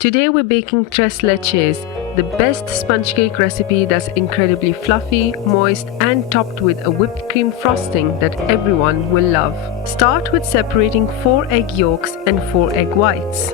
Today we're baking Tres Leches, the best sponge cake recipe that's incredibly fluffy, moist and topped with a whipped cream frosting that everyone will love. Start with separating 4 egg yolks and 4 egg whites.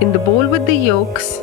In the bowl with the yolks,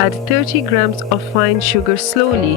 add 30 grams of fine sugar slowly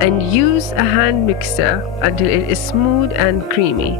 and use a hand mixer until it is smooth and creamy.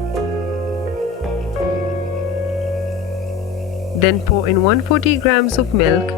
Then pour in 140 grams of milk,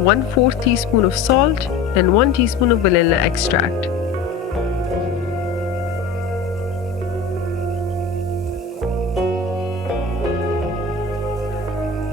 1/4 teaspoon of salt and 1 teaspoon of vanilla extract.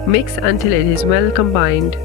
Mix until it is well combined.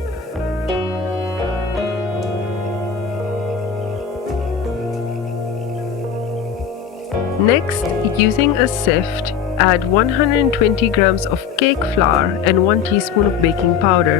Next, using a sift, add 120 grams of cake flour and 1 teaspoon of baking powder.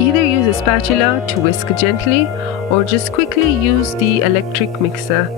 Either use a spatula to whisk gently or just quickly use the electric mixer.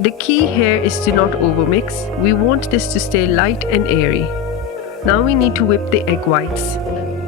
The key here is to not overmix. We want this to stay light and airy. Now we need to whip the egg whites.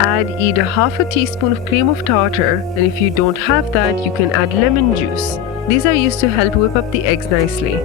Add either half a teaspoon of cream of tartar, and if you don't have that, you can add lemon juice. These are used to help whip up the eggs nicely.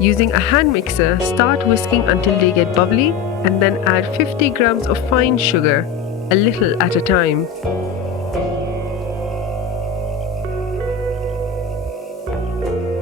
Using a hand mixer, start whisking until they get bubbly and then add 50 grams of fine sugar, a little at a time.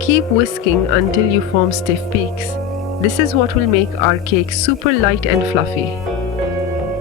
Keep whisking until you form stiff peaks. This is what will make our cake super light and fluffy.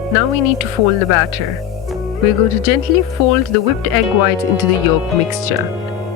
Now we need to fold the batter. We're going to gently fold the whipped egg whites into the yolk mixture.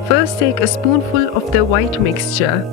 First take a spoonful of the white mixture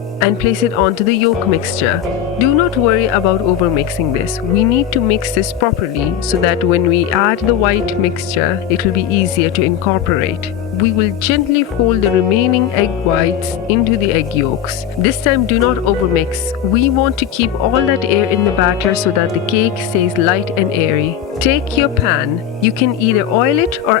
and place it onto the yolk mixture. Do not worry about overmixing this. We need to mix this properly so that when we add the white mixture, it will be easier to incorporate. We will gently fold the remaining egg whites into the egg yolks. This time do not overmix. We want to keep all that air in the batter so that the cake stays light and airy. Take your pan. You can either oil it or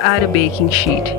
add a baking sheet.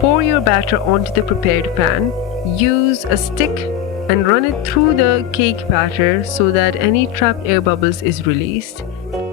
Pour your batter onto the prepared pan. Use a stick and run it through the cake batter so that any trapped air bubbles is released.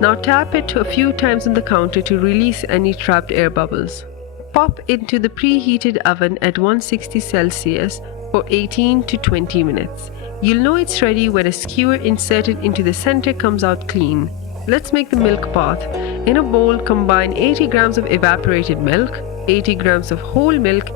Now tap it a few times on the counter to release any trapped air bubbles. Pop into the preheated oven at 160 Celsius for 18 to 20 minutes. You'll know it's ready when a skewer inserted into the center comes out clean. Let's make the milk bath. In a bowl, combine 80 grams of evaporated milk, 80 grams of whole milk,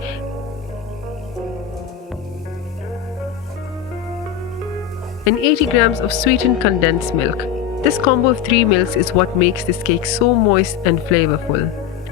and 80 grams of sweetened condensed milk. This combo of 3 milks is what makes this cake so moist and flavorful.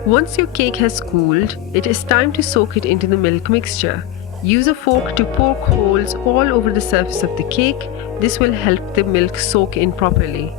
Once your cake has cooled, it is time to soak it into the milk mixture. Use a fork to poke holes all over the surface of the cake. This will help the milk soak in properly.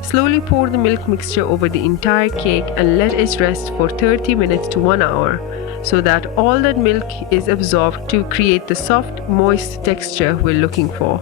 Slowly pour the milk mixture over the entire cake and let it rest for 30 minutes to 1 hour so that all that milk is absorbed to create the soft, moist texture we're looking for.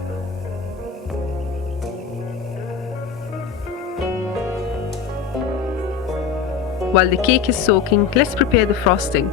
While the cake is soaking, let's prepare the frosting.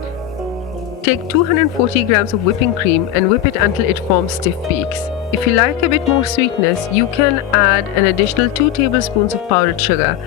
Take 240 grams of whipping cream and whip it until it forms stiff peaks. If you like a bit more sweetness, you can add an additional 2 tablespoons of powdered sugar,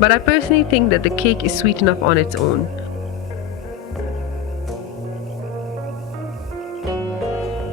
but I personally think that the cake is sweet enough on its own.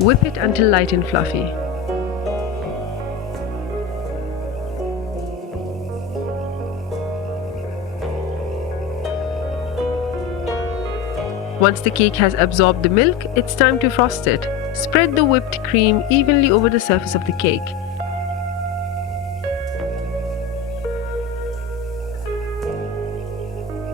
Whip it until light and fluffy. Once the cake has absorbed the milk, it's time to frost it. Spread the whipped cream evenly over the surface of the cake.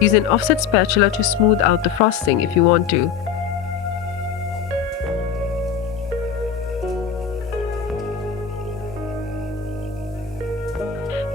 Use an offset spatula to smooth out the frosting if you want to.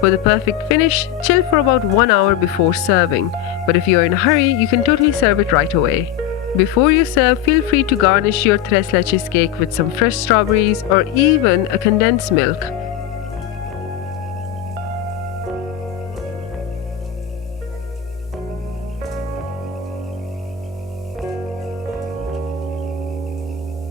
For the perfect finish, chill for about 1 hour before serving. But if you're in a hurry, you can totally serve it right away. Before you serve, feel free to garnish your Tres Leches cake with some fresh strawberries or even a condensed milk.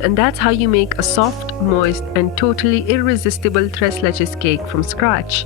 And that's how you make a soft, moist, and totally irresistible Tres Leches cake from scratch.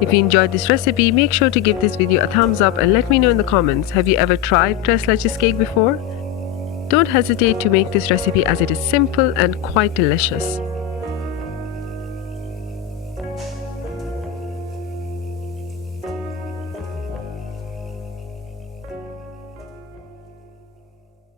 If you enjoyed this recipe, make sure to give this video a thumbs up and let me know in the comments, have you ever tried Tres Leches cake before? Don't hesitate to make this recipe as it is simple and quite delicious.